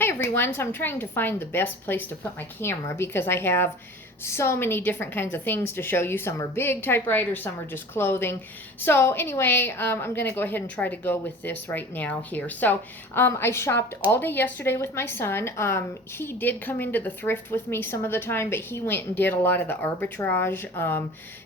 Hi everyone, so I'm trying to find the best place to put my camera because I have so many different kinds of things to show you. Some are big typewriters, some are just clothing. So anyway, I'm going to go ahead and try to go with this right now here. So I shopped all day yesterday with my son. He did come into the thrift with me some of the time, but he went and did a lot of the arbitrage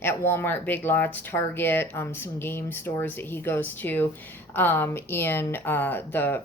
at Walmart, Big Lots, Target, some game stores that he goes to in the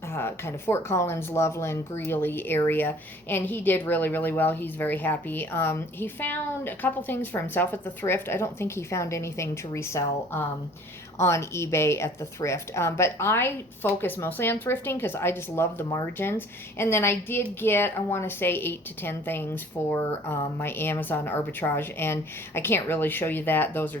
kind of Fort Collins, Loveland, Greeley area, and he did really, really well. He's very happy. He found a couple things for himself at the thrift. I don't think he found anything to resell on eBay at the thrift, but I focus mostly on thrifting because I just love the margins. And then I did get, I want to say 8 to 10 things for my Amazon arbitrage, and I can't really show you that. Those are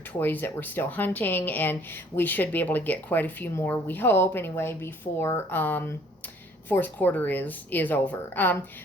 toys that we're still hunting, and we should be able to get quite a few more, we hope anyway, before fourth quarter is over.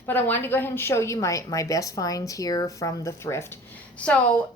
But I wanted to go ahead and show you my best finds here from the thrift. So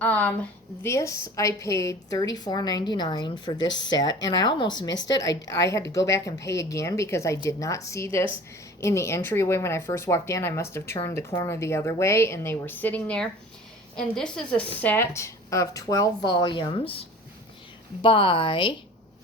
this, I paid $34.99 for this set, and I almost missed it. I had to go back and pay again because I did not see this in the entryway when I first walked in. I must have turned the corner the other way, and they were sitting there. And this is a set of 12 volumes by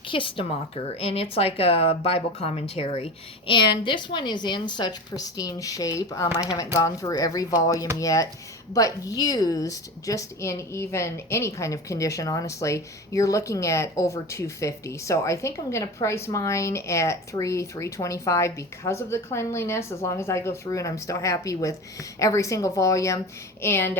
Kistemacher, and it's like a Bible commentary. And this one is in such pristine shape. I haven't gone through every volume yet, but used just in even any kind of condition, honestly, you're looking at over $250. So I think I'm going to price mine at $325 because of the cleanliness, as long as I go through and I'm still happy with every single volume. And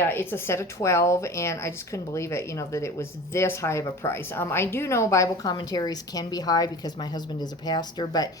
it's a set of 12, and I just couldn't believe it, that it was this high of a price. I do know Bible commentaries can be high because my husband is a pastor, but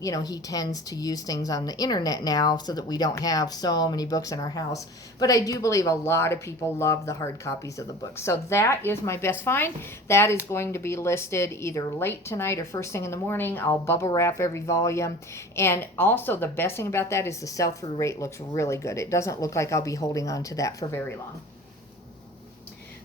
he tends to use things on the internet now so that we don't have so many books in our house. But I do believe a lot of people love the hard copies of the books. So that is my best find. That is going to be listed either late tonight or first thing in the morning. I'll bubble wrap every volume. And also the best thing about that is the sell-through rate looks really good. It doesn't look like I'll be holding on to that for very long.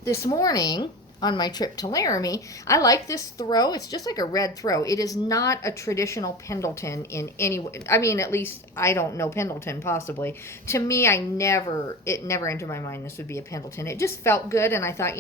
This morning, on my trip to Laramie, I like this throw. It's just like a red throw. It is not a traditional Pendleton in any way. I mean, at least I don't know Pendleton, possibly. To me, it never entered my mind this would be a Pendleton. It just felt good, and I thought,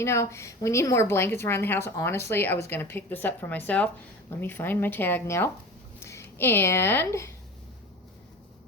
we need more blankets around the house. Honestly, I was going to pick this up for myself. Let me find my tag now. And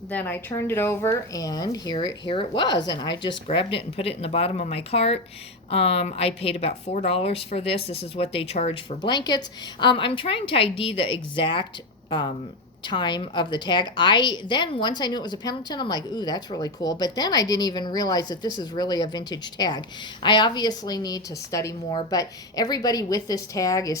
then I turned it over, and here it was, and I just grabbed it and put it in the bottom of my cart. I paid about $4 for this. This is what they charge for blankets. I'm trying to ID the exact time of the tag. Once I knew it was a Pendleton, I'm like, ooh, that's really cool. But then I didn't even realize that this is really a vintage tag. I obviously need to study more, but everybody with this tag is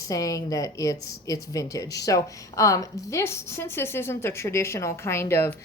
saying that it's vintage. So since this isn't the traditional kind of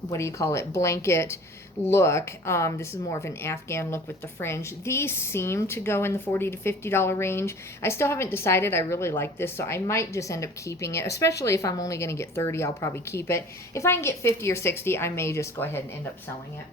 what do you call it, blanket look, this is more of an Afghan look with the fringe. These seem to go in the $40 to $50 range. I still haven't decided. I really like this, so I might just end up keeping it, especially if I'm only going to get 30. I'll probably keep it. If I can get 50 or 60, I may just go ahead and end up selling it.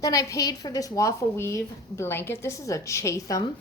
Then I paid for this waffle weave blanket. This is a Chatham.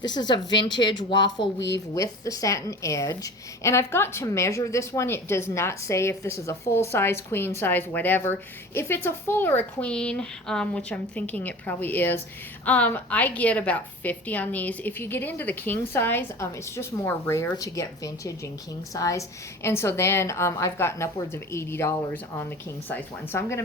This is a vintage waffle weave with the satin edge. And I've got to measure this one. It does not say if this is a full size, queen size, whatever. If it's a full or a queen, which I'm thinking it probably is, I get about 50 on these. If you get into the king size, it's just more rare to get vintage in king size. And so then I've gotten upwards of $80 on the king size one. So I'm going to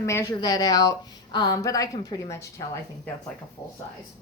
measure that out. But I can pretty much tell. I think that's like a full size.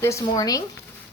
This morning,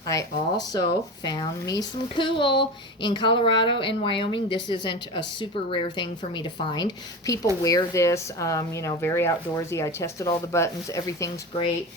I also found me some cool in Colorado and Wyoming. This isn't a super rare thing for me to find. People wear this, very outdoorsy. I tested all the buttons. Everything's great.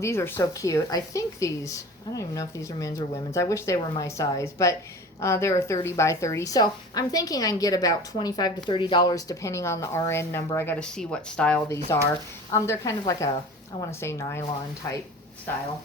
These are so cute. I think these, I don't even know if these are men's or women's. I wish they were my size, but they're a 30 by 30. So I'm thinking I can get about $25 to $30 depending on the RN number. I got to see what style these are. They're kind of like I want to say nylon type style.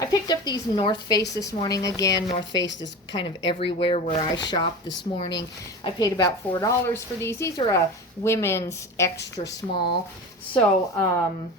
I picked up these North Face this morning. Again, North Face is kind of everywhere where I shop this morning. I paid about $4 for these. These are a women's extra small. So, I'm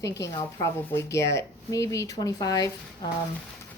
thinking I'll probably get maybe 25,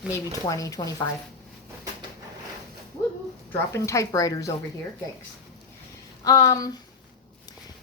maybe 20, 25. dropping typewriters over here. Thanks.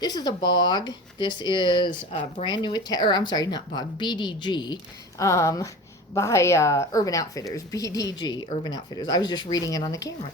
This is a Bog. This is a brand new or I'm sorry, not Bog, BDG, by Urban Outfitters. BDG, Urban Outfitters. I was just reading it on the camera.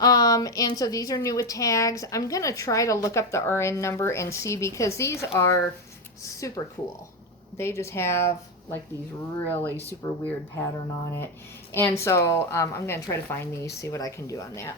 And so these are new tags. I'm going to try to look up the RN number and see, because these are super cool. They just have like these really super weird pattern on it. And so I'm going to try to find these, see what I can do on that.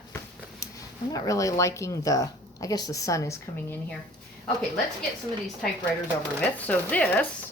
I'm not really liking I guess the sun is coming in here. Okay, let's get some of these typewriters over with. So this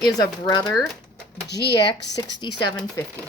is a Brother GX 6750.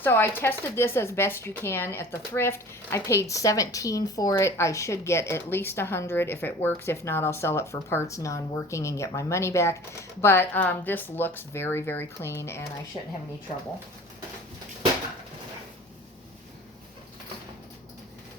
So I tested this as best you can at the thrift. I paid $17 for it. I should get at least $100 if it works. If not, I'll sell it for parts non-working and get my money back. But this looks very, very clean, and I shouldn't have any trouble.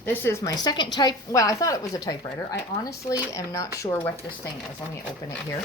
This is my second well, I thought it was a typewriter. I honestly am not sure what this thing is. Let me open it here.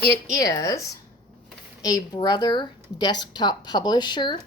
It is a Brother desktop publisher,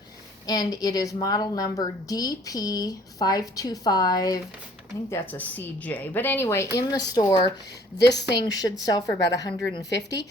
and it is model number DP525. I think that's a CJ. But anyway, in the store, this thing should sell for about $150.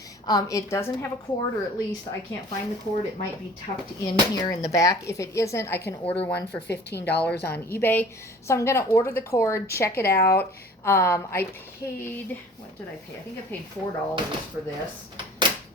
It doesn't have a cord, or at least I can't find the cord. It might be tucked in here in the back. If it isn't, I can order one for $15 on eBay. So I'm going to order the cord, check it out. I paid, what did I pay? I think I paid $4 for this.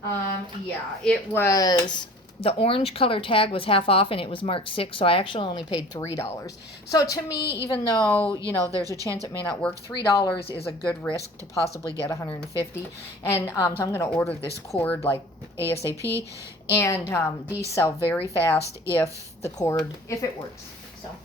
Yeah, it was, the orange color tag was half off and it was marked 6, so I actually only paid $3. So to me, even though, you know, there's a chance it may not work, $3 is a good risk to possibly get $150. And so I'm going to order this cord like ASAP. And these sell very fast if it works. So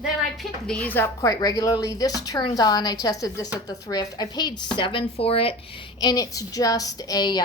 then I pick these up quite regularly. This turns on. I tested this at the thrift. I paid $7 for it, and it's just a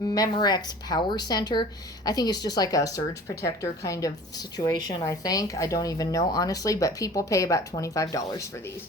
Memorex power center. I think it's just like a surge protector kind of situation, I think. I don't even know, honestly, but people pay about $25 for these.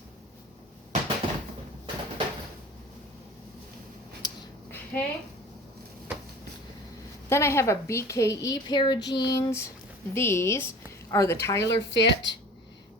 Okay. Then I have a BKE pair of jeans. These are the Tyler Fit.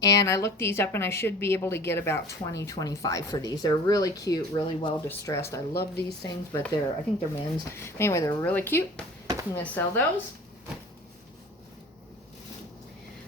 And I looked these up, and I should be able to get about $20-25 for these. They're really cute, really well distressed. I love these things, but I think they're men's. Anyway, they're really cute. I'm going to sell those.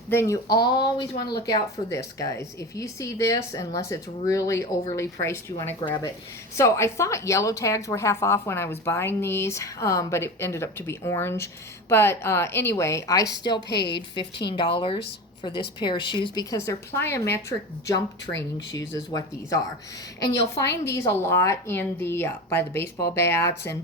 Then you always want to look out for this, guys. If you see this, unless it's really overly priced, you want to grab it. So I thought yellow tags were half off when I was buying these, but it ended up to be orange. But anyway, I still paid $15 for this pair of shoes because they're plyometric jump training shoes is what these are. And you'll find these a lot in the by the baseball bats and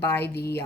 by the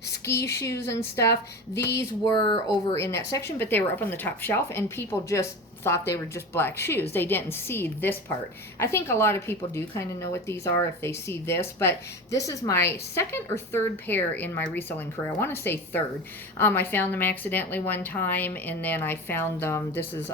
ski shoes and stuff. These were over in that section, but they were up on the top shelf, and people just thought they were just black shoes. They didn't see this part. I think a lot of people do kind of know what these are if they see this, but this is my second or third pair in my reselling career. I want to say third. I found them accidentally one time, and then I found them. This is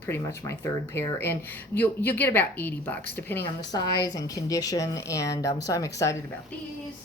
pretty much my third pair, and you get about $80 depending on the size and condition, and so I'm excited about these.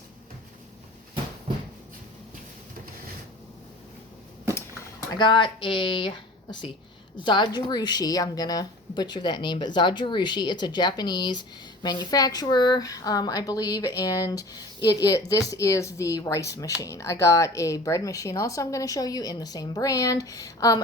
I got a, let's see, Zajirushi. I'm gonna butcher that name, but Zajirushi. It's a Japanese manufacturer, I believe, and this is the rice machine. I got a bread machine also. I'm gonna show you in the same brand.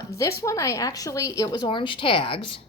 This one it was orange tags,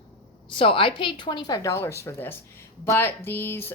so I paid $25 for this, but these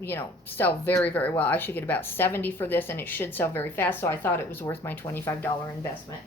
you know, sell very, very well. I should get about $70 for this, and it should sell very fast, so I thought it was worth my $25 investment.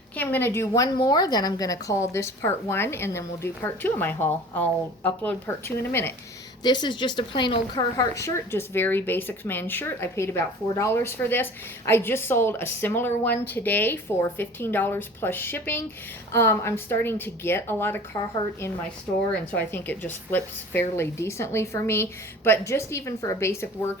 Okay, I'm going to do one more, then I'm going to call this part 1, and then we'll do part 2 of my haul. I'll upload part 2 in a minute. This is just a plain old Carhartt shirt, just very basic man's shirt. I paid about $4 for this. I just sold a similar one today for $15 plus shipping. I'm starting to get a lot of Carhartt in my store, and so I think it just flips fairly decently for me. But just even for a basic work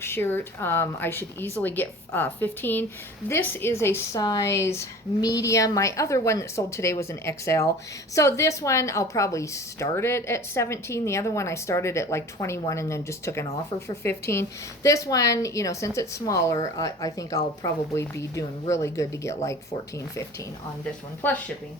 shirt, I should easily get 15. This is a size medium. My other one that sold today was an XL. So this one, I'll probably start it at 17. The other one I started at like 20. 21 and then just took an offer for 15. This one, you know, since it's smaller, I think I'll probably be doing really good to get like 14, 15 on this one, plus shipping.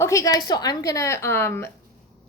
Okay, guys, so I'm going to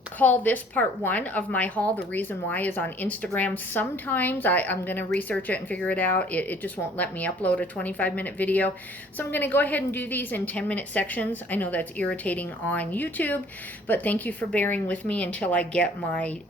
call this part 1 of my haul. The reason why is on Instagram. Sometimes I'm going to research it and figure it out. It just won't let me upload a 25-minute video. So I'm going to go ahead and do these in 10-minute sections. I know that's irritating on YouTube, but thank you for bearing with me until I get my,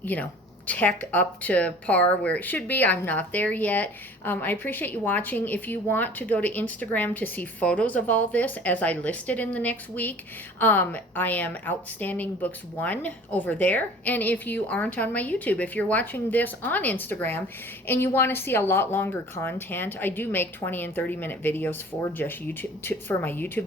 you know, tech up to par where it should be. I'm not there yet. I appreciate you watching. If you want to go to Instagram to see photos of all this as I listed in the next week, I am Outstanding Books 1 over there. And if you aren't on my YouTube, if you're watching this on Instagram and you want to see a lot longer content, I do make 20 and 30-minute videos for just YouTube, for my YouTube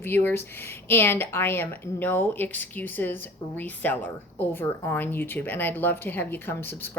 viewers. And I am No Excuses Reseller over on YouTube. And I'd love to have you come subscribe.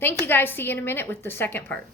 Thank you guys. See you in a minute with the second part.